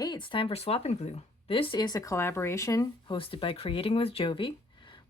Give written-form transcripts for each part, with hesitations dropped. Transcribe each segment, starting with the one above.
Hey, it's time for Swap and Glue. This is a collaboration hosted by Creating with Jovi,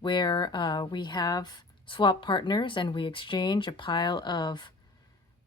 where we have swap partners and we exchange a pile of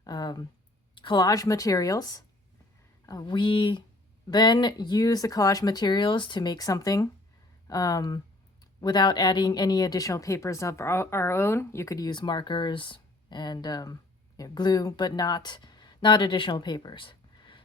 collage materials. We then use the collage materials to make something without adding any additional papers of our own. You could use markers and glue, but not additional papers.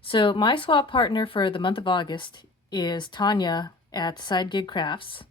So my swap partner for the month of August is Tanya at Side Gig Crafts.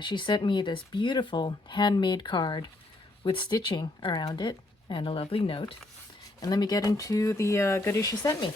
She sent me this beautiful handmade card with stitching around it and a lovely note. And let me get into the goodies she sent me.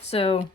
So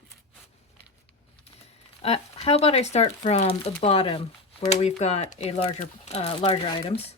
how about I start from the bottom where we've got a larger items.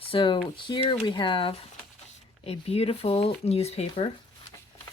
So here we have a beautiful newspaper.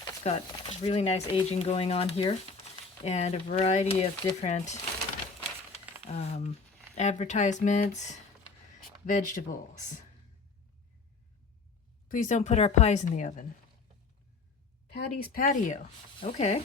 It's got really nice aging going on here and a variety of different advertisements, vegetables. Please don't put our pies in the oven. Patty's Patio. Okay.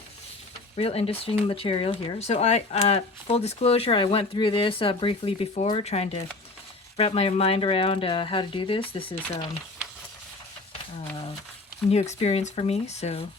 Real interesting material here. So I, full disclosure, I went through this briefly before, trying to wrap my mind around how to do this. This is new experience for me, so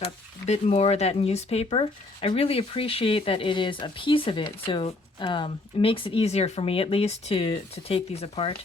got a bit more of that newspaper. I really appreciate that it is a piece of it, so it makes it easier for me at least to take these apart.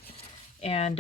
And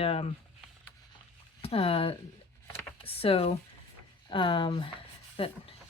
that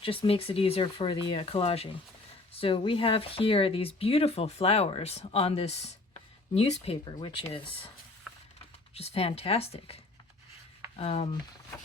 just makes it easier for the collaging. So we have here these beautiful flowers on this newspaper, which is just fantastic.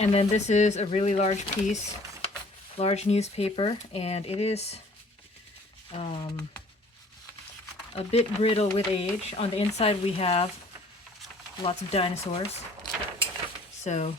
And then this is a really large piece, large newspaper, and it is a bit brittle with age. On the inside we have lots of dinosaurs. So,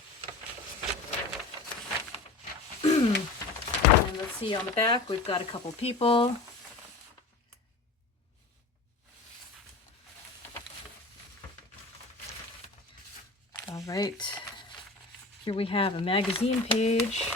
and let's see, on the back we've got a couple people. All right. Here we have a magazine page,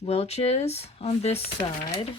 Welch's on this side,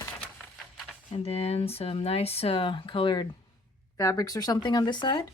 and then some nice colored fabrics or something on this side.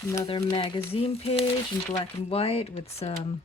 Another magazine page in black and white with some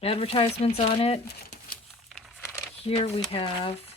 advertisements on it. Here we have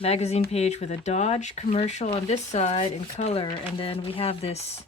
magazine page with a Dodge commercial on this side in color, and then we have this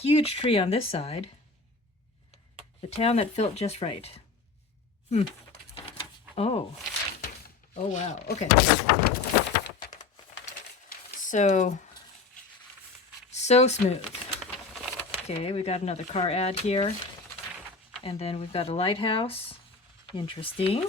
huge tree on this side. The town that felt just right. Oh wow. Okay. So smooth. Okay, we got another car ad here, and then we've got a lighthouse. Interesting.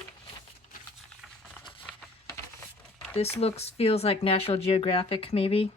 This feels like National Geographic, maybe.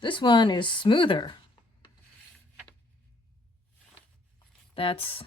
This one is smoother. That's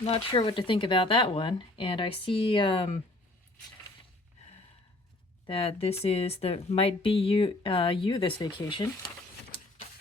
not sure what to think about that one. And I see that this is might be you this vacation.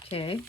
Okay.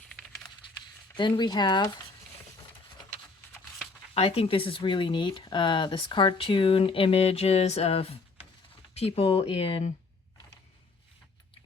Then we have, I think this is really neat. This cartoon images of people in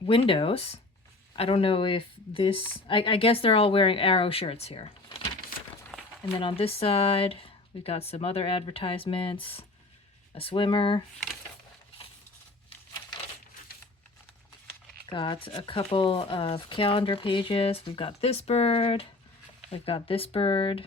windows. I don't know if this, I guess they're all wearing Arrow shirts here. And then on this side, we've got some other advertisements, a swimmer. Got a couple of calendar pages. We've got this bird. We've got this bird.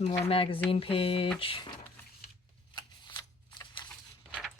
More magazine page.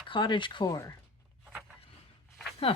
Cottage core. Huh.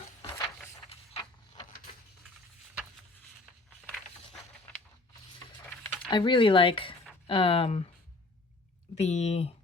I really like the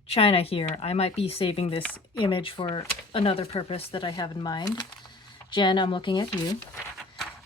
china here. I might be saving this image for another purpose that I have in mind. Jen, I'm looking at you.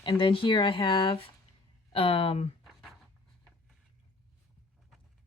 And then here I have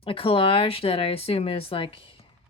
a collage that I assume is like,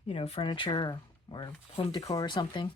you know, furniture or home decor or something.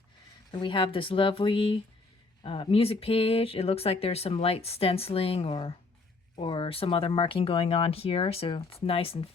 And we have this lovely music page. It looks like there's some light stenciling or some other marking going on here. So it's nice and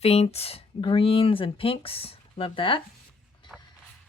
faint greens and pinks. Love that.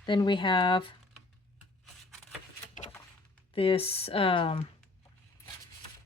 Then we have this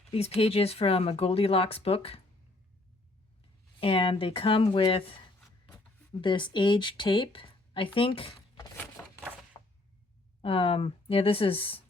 these pages from a Goldilocks book, and they come with this age tape. I think yeah, this is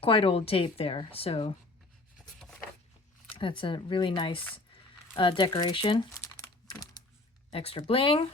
quite old tape there, so that's a really nice decoration. Extra bling.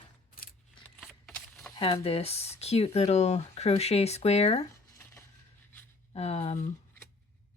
Have this cute little crochet square,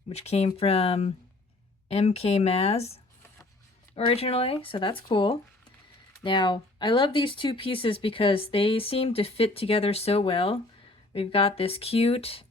which came from MK Maz originally, so that's cool. Now, I love these two pieces because they seem to fit together so well. We've got this cute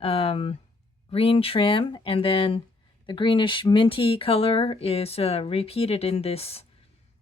green trim, and then the greenish minty color is repeated in this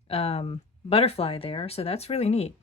butterfly there, so that's really neat.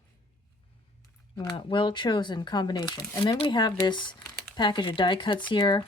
Well chosen combination. And then we have this package of die cuts here.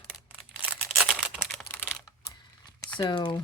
So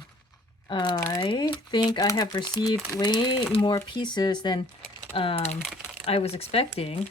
I think I have received way more pieces than I was expecting.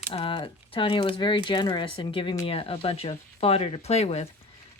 Tanya was very generous in giving me a bunch of fodder to play with.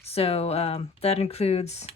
So that includes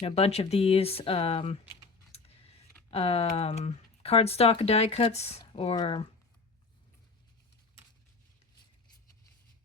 a bunch of these cardstock die cuts or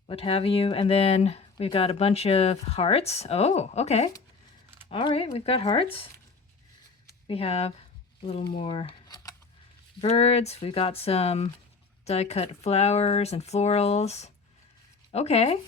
what have you. And then we've got a bunch of hearts. Oh, okay. All right, we've got hearts. We have a little more birds. We've got some die cut flowers and florals. Okay.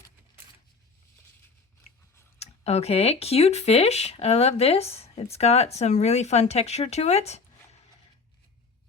Okay, cute fish. I love this. It's got some really fun texture to it,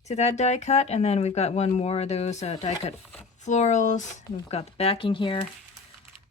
to that die cut. And then we've got one more of those die cut florals. We've got the backing here.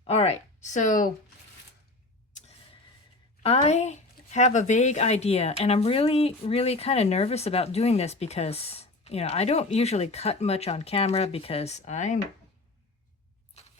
All right, so I have a vague idea, and I'm really kind of nervous about doing this because, you know, I don't usually cut much on camera because I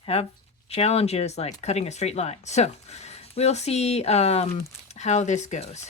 have challenges like cutting a straight line. So we'll see how this goes.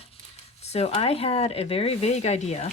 So I had a very vague idea.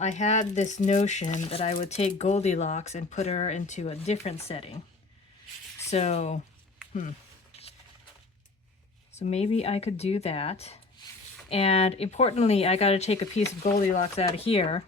I had this notion that I would take Goldilocks and put her into a different setting. So, so maybe I could do that. And importantly, I got to take a piece of Goldilocks out of here.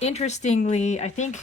Interestingly, I think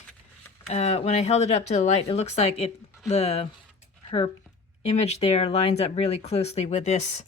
when I held it up to the light, it looks like her image there lines up really closely with this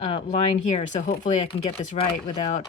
line here. So hopefully I can get this right without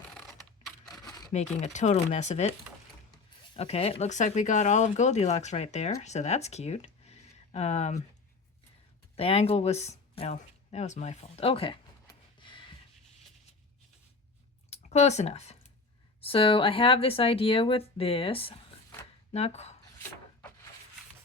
making a total mess of it. Okay, it looks like we got all of Goldilocks right there, so that's cute. The angle was, well, that was my fault. Okay. Close enough. So I have this idea with this. And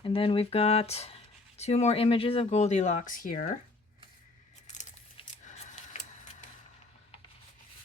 then we've got two more images of Goldilocks here.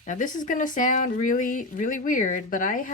Now this is going to sound really weird, but I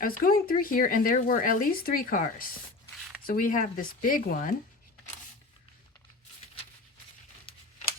was going through here and there were at least 3 cars. So we have this big one.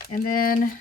And then,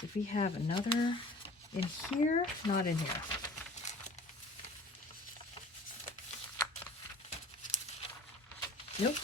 did we have another in here? Not in here. Nope.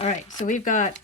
All right, so we've got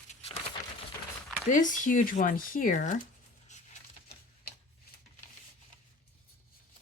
this huge one here.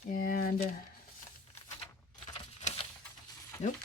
And, nope.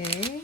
Okay.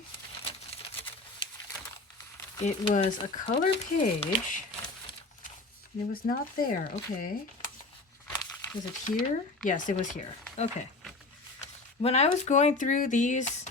It was a color page. It was not there. Okay. Was it here? Yes, it was here. Okay. when I was going through these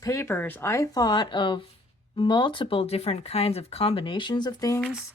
papers, I thought of multiple different kinds of combinations of things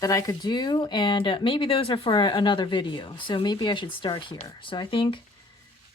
that I could do, and maybe those are for another video, so maybe I should start here. So I think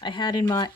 I had in mind,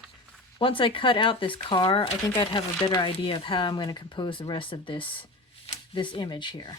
once I cut out this car, I think I'd have a better idea of how I'm going to compose the rest of this image here.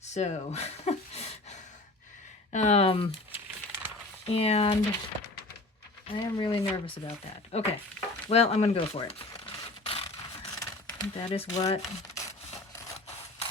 So and I am really nervous about that. Okay, well, I'm gonna go for it. That is what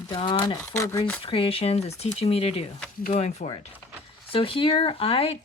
Dawn at 4 Breeze Creations is teaching me to do. I'm going for it. So here, I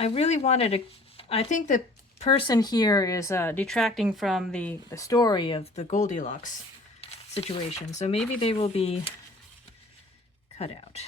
really wanted to, I think the person here is detracting from the story of the Goldilocks situation. So maybe they will be cut out.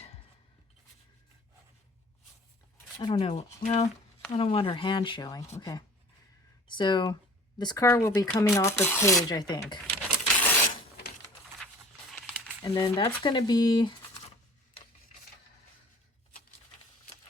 I don't know. Well, I don't want her hand showing. Okay. So this car will be coming off the page, I think. And then that's going to be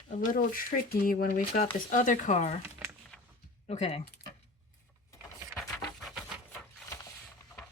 a little tricky when we've got this other car. Okay.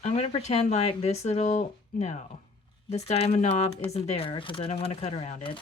I'm going to pretend like this little, no, this diamond knob isn't there because I don't want to cut around it.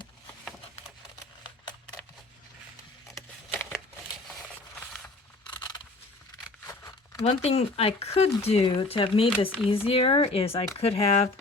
One thing I could do to have made this easier is I could have,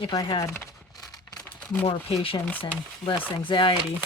if I had more patience and less anxiety,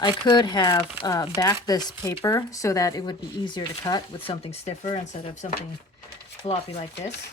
I could have backed this paper so that it would be easier to cut with something stiffer instead of something floppy like this.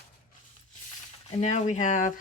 And now we have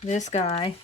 this guy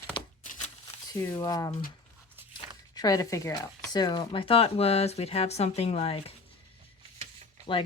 to try to figure out. So my thought was we'd have something like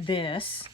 this,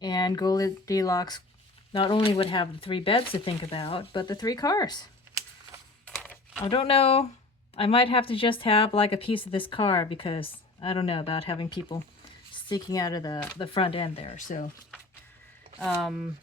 and Goldilocks not only would have the 3 beds to think about, but the 3 cars. I don't know. I might have to just have like a piece of this car because I don't know about having people sticking out of the front end there. So, and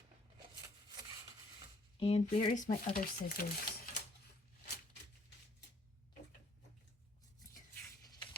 where is my other scissors?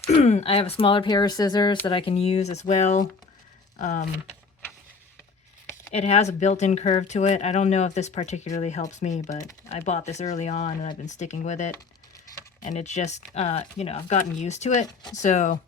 I have a smaller pair of scissors that I can use as well. It has a built-in curve to it. I don't know if this particularly helps me, but I bought this early on and I've been sticking with it. And it's just, you know, I've gotten used to it. So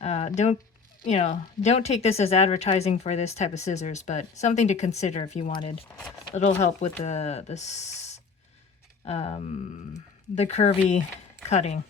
don't take this as advertising for this type of scissors, but something to consider if you wanted. It'll help with the curvy cutting.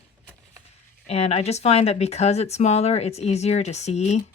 And I just find that because it's smaller, it's easier to see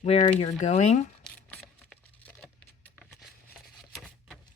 where you're going.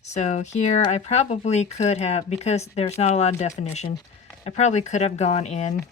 So here I probably could have, because there's not a lot of definition, I probably could have gone in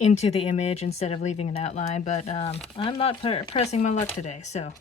into the image instead of leaving an outline, but I'm not pressing my luck today, so.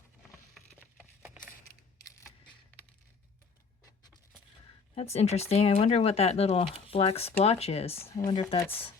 That's interesting. I wonder what that little black splotch is. I wonder if that's,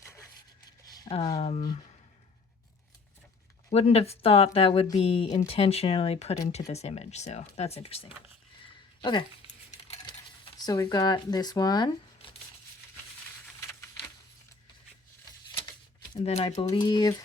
wouldn't have thought that would be intentionally put into this image, so that's interesting. Okay, so we've got this one. And then I believe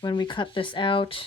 when we cut this out,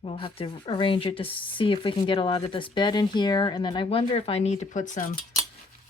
we'll have to arrange it to see if we can get a lot of this bed in here. And then I wonder if I need to put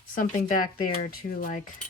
something back there to like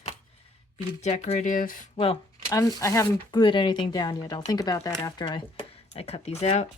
be decorative. Well, I haven't glued anything down yet. I'll think about that after I cut these out.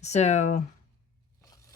So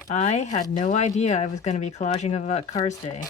I had no idea I was going to be collaging about Cars Day.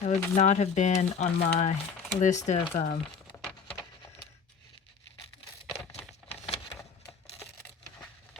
That would not have been on my list of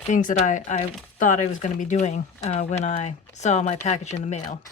things that I thought I was going to be doing when I saw my package in the mail.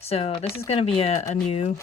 So this is going to be a new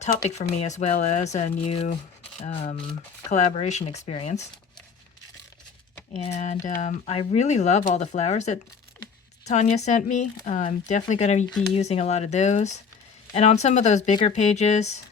topic for me, as well as a new collaboration experience. And I really love all the flowers that Tanya sent me. I'm definitely going to be using a lot of those. And on some of those bigger pages,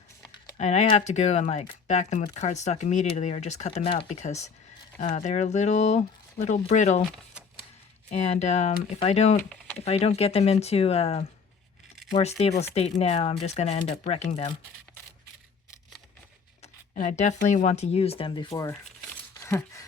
and I have to go and like back them with cardstock immediately or just cut them out because they're a little brittle And if I don't get them into a more stable state now, I'm just going to end up wrecking them. And I definitely want to use them before.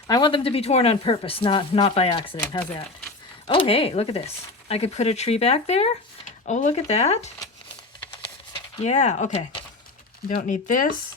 I want them to be torn on purpose, not by accident. How's that? Oh, hey, look at this. I could put a tree back there. Oh, look at that. Yeah, okay. Don't need this.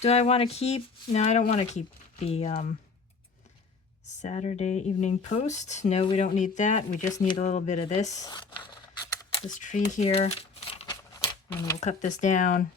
Do I want to keep? No, I don't want to keep the Saturday Evening Post. No, we don't need that. We just need a little bit of this tree here. And we'll cut this down.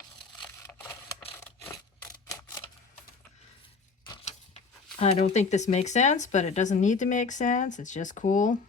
I don't think this makes sense, but it doesn't need to make sense. It's just cool.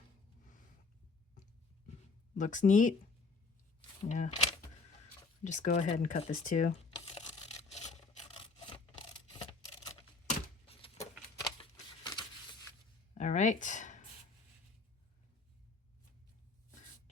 Looks neat. Yeah. Just go ahead and cut this too. All right.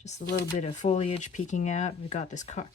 Just a little bit of foliage peeking out. We've got this car.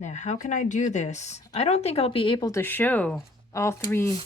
Now, how can I do this? I don't think I'll be able to show all three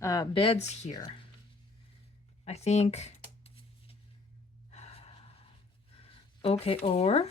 beds here. I think, okay, or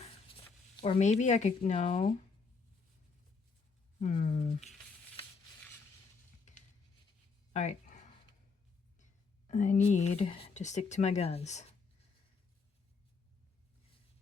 maybe I could, no. All right. I need to stick to my guns.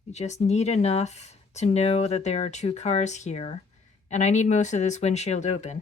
You just need enough to know that there are two cars here. And I need most of this windshield open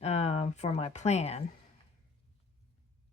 for my plan.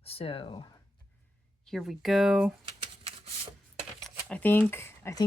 So here we go. I think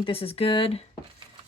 this is good.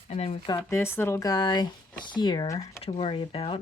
And then we've got this little guy here to worry about.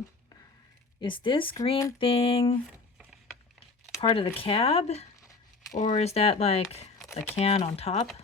Is this green thing part of the cab? Or is that like the can on top?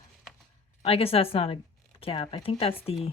I guess that's not a cap. I think that's the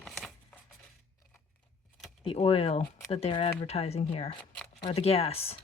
oil that they're advertising here. Or the gas.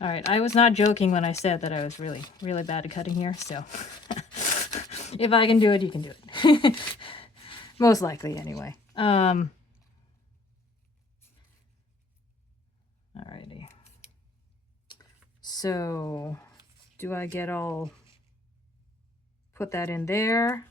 All right, I was not joking when I said that I was really, really bad at cutting here, so if I can do it, you can do it. Most likely, anyway. Alrighty. So, do I get all... put that in there?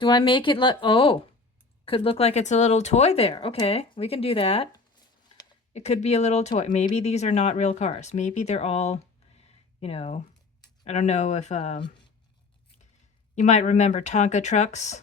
Do I make it like... oh, could look like it's a little toy there. Okay, we can do that. It could be a little toy. Maybe these are not real cars. Maybe they're all, you know, I don't know if you might remember Tonka trucks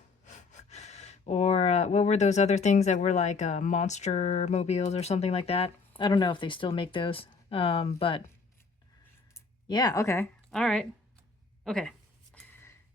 or what were those other things that were like monster mobiles or something like that. I don't know if they still make those, but yeah, okay, all right, okay.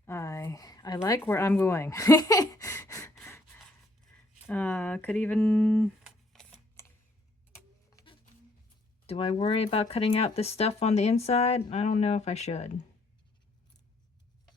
I like where I'm going. Could even... do I worry about cutting out this stuff on the inside? I don't know if I should.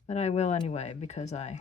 But I will anyway, because I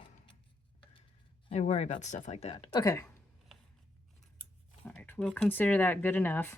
worry about stuff like that. Okay. All right, we'll consider that good enough.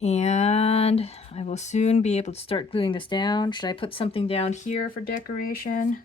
And I will soon be able to start gluing this down. Should I put something down here for decoration?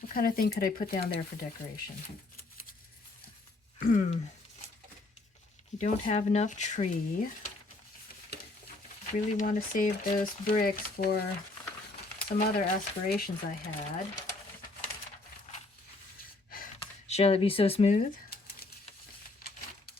What kind of thing could I put down there for decoration? You don't have enough tree. Really want to save those bricks for some other aspirations I had. Shall it be so smooth?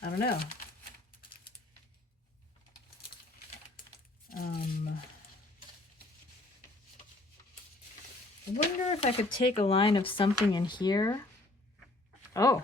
I don't know. I wonder if I could take a line of something in here. Oh,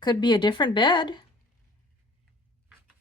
could be a different bed.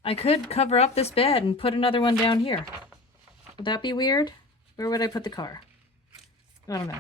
I could cover up this bed and put another one down here. Would that be weird? Where would I put the car? I don't know.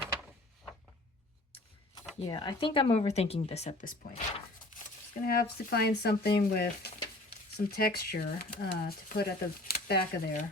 Yeah, I think I'm overthinking this at this point. Just gonna have to find something with some texture to put at the back of there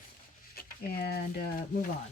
and move on.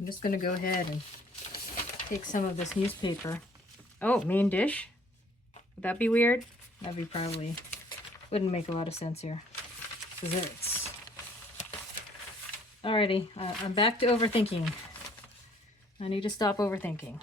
I'm just going to go ahead and take some of this newspaper. Oh, main dish. Would that be weird? That'd be probably, wouldn't make a lot of sense here. Desserts. Alrighty, I'm back to overthinking. I need to stop overthinking.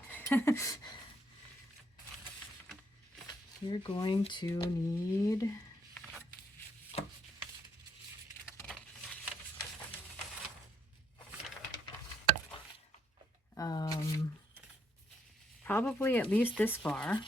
You're going to need probably at least this far.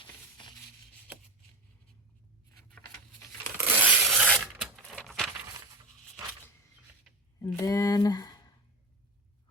And then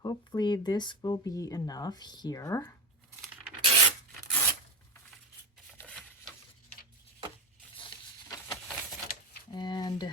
hopefully this will be enough here. And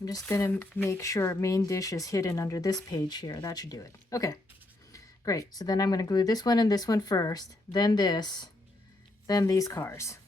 I'm just gonna make sure main dish is hidden under this page here. That should do it. Okay, great. So then I'm gonna glue this one and this one first, then this, then these cars.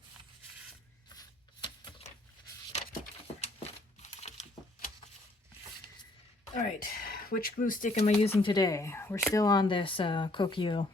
All right, which glue stick am I using today? We're still on this Kokyo.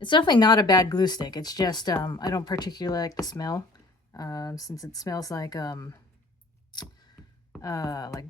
It's definitely not a bad glue stick. It's just I don't particularly like the smell, since it smells like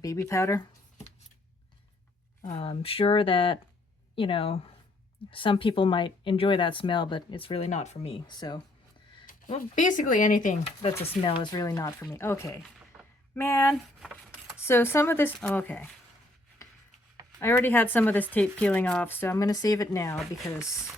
baby powder. I'm sure that, you know, some people might enjoy that smell, but it's really not for me. So, well, basically anything that's a smell is really not for me. Okay, man. So some of this, okay. I already had some of this tape peeling off, so I'm going to save it now because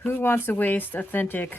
who wants to waste authentic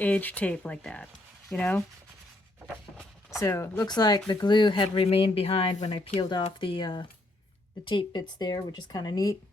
aged tape like that, you know? So looks like the glue had remained behind when I peeled off the tape bits there, which is kind of neat.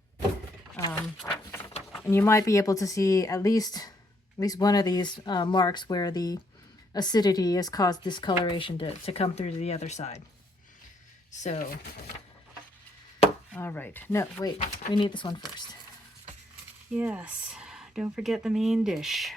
And you might be able to see at least one of these marks where the acidity has caused discoloration to come through to the other side. So, all right. No, wait, we need this one first. Yes, don't forget the main dish.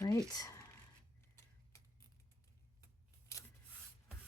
Right.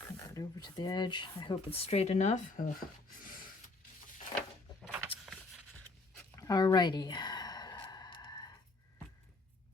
Put that over to the edge. I hope it's straight enough. Ugh. Alrighty.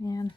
Man.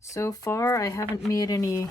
So far, I haven't made any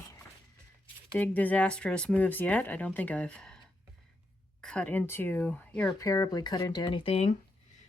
big disastrous moves yet. I don't think I've irreparably cut into anything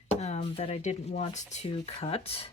that I didn't want to cut.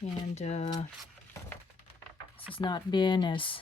And this has not been as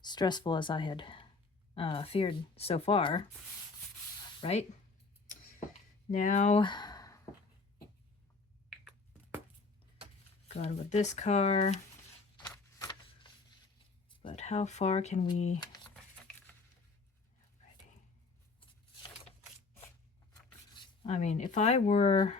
stressful as I had feared so far. Right? Now, go on with this car. But how far can we... I mean, if I were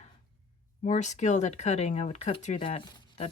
more skilled at cutting, I would cut through that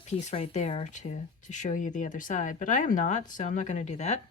piece right there to show you the other side. But I am not, so I'm not going to do that.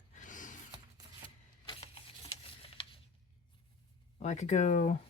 Well, I could go...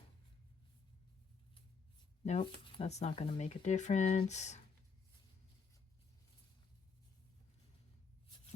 Nope, that's not going to make a difference.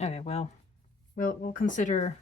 Okay, well, we'll consider...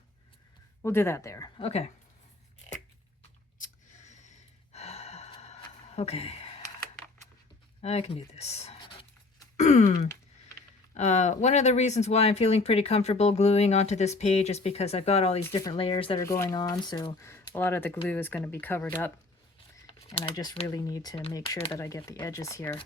We'll do that there. Okay. Okay, I can do this. One of the reasons why I'm feeling pretty comfortable gluing onto this page is because I've got all these different layers that are going on, so a lot of the glue is going to be covered up. And I just really need to make sure that I get the edges here.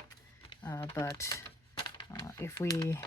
But if we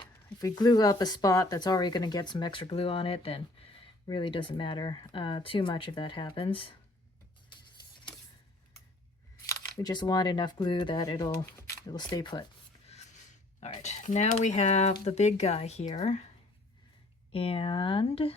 glue up a spot that's already going to get some extra glue on it, then it really doesn't matter too much if that happens. We just want enough glue that it'll stay put. All right, now we have the big guy here. And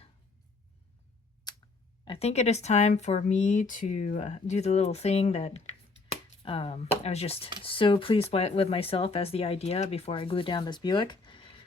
I think it is time for me to do the little thing that I was just so pleased with myself as the idea before I glued down this Buick.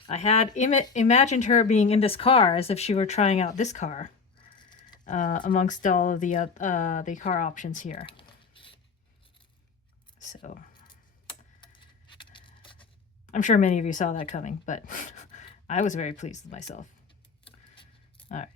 I had imagined her being in this car as if she were trying out this car amongst all of the car options here. So I'm sure many of you saw that coming, but I was very pleased with myself. All right.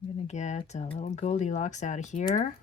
I'm going to get a little Goldilocks out of here.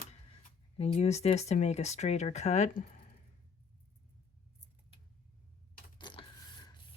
I'm going to use this to make a straighter cut.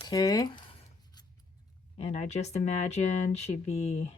Okay. And I just imagine she'd be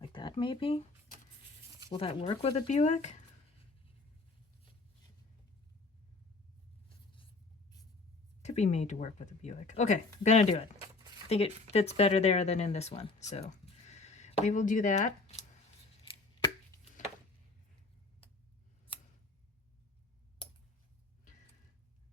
like that, maybe? Will that work with a Buick? Could be made to work with a Buick. Okay, I'm gonna do it. I think it fits better there than in this one, so we will do that.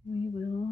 We will.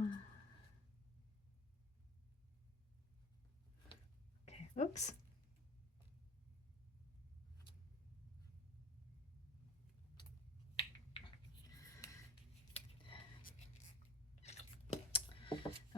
Okay, oops.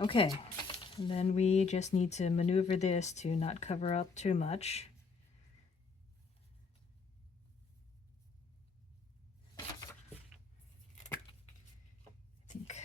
Okay, and then we just need to maneuver this to not cover up too much. I think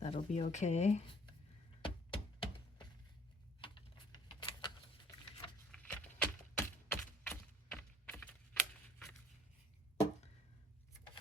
that'll be okay.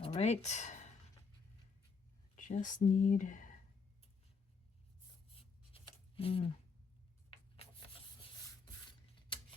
All right, just need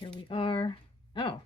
here we are. Oh,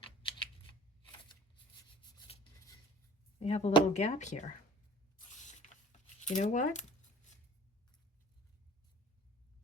we have a little gap here. You know what?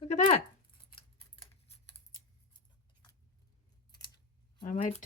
Look at that. I might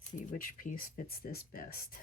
see which piece fits this best.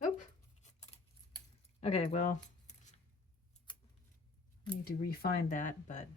Oh. Okay, well, I need to refine that, but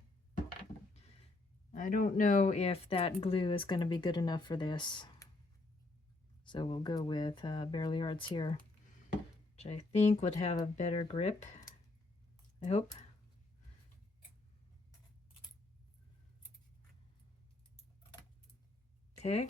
I don't know if that glue is going to be good enough for this. So we'll go with Barely Arts here, which I think would have a better grip, I hope. Okay,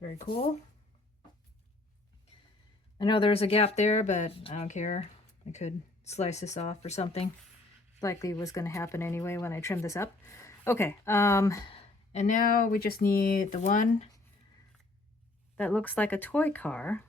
very cool. I know there's a gap there, but I don't care. I could slice this off or something. Likely was going to happen anyway when I trimmed this up. Okay, and now we just need the one that looks like a toy car.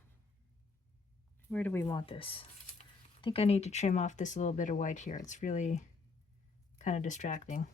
Where do we want this? I think I need to trim off this little bit of white here. It's really kind of distracting.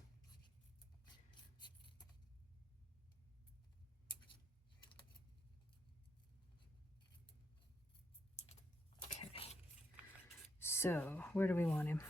So, where do we want him?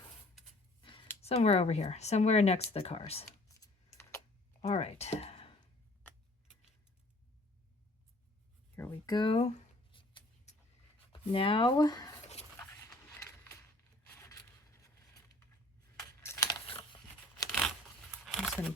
Somewhere over here, somewhere next to the cars. All right. Here we go. Now, I'm just going to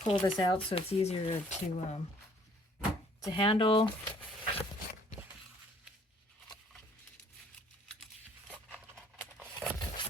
pull this out so it's easier to handle.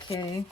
Okay,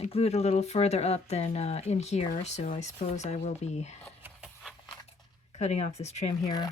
I glued a little further up than in here, so I suppose I will be cutting off this trim here.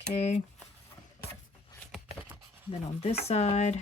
Okay, and then on this side,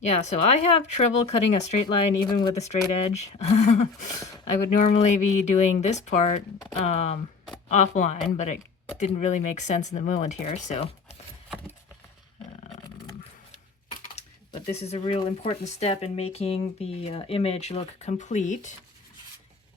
yeah, so I have trouble cutting a straight line even with a straight edge. I would normally be doing this part offline, but it didn't really make sense in the moment here, so. But this is a real important step in making the image look complete.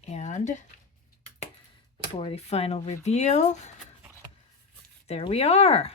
And for the final reveal, there we are.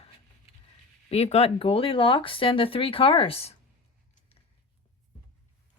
We've got Goldilocks and the 3 cars.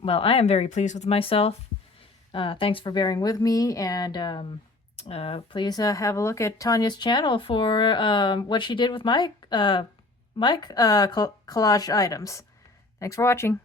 Well, I am very pleased with myself. Thanks for bearing with me, and please have a look at Tanya's channel for what she did with my collage items. Thanks for watching.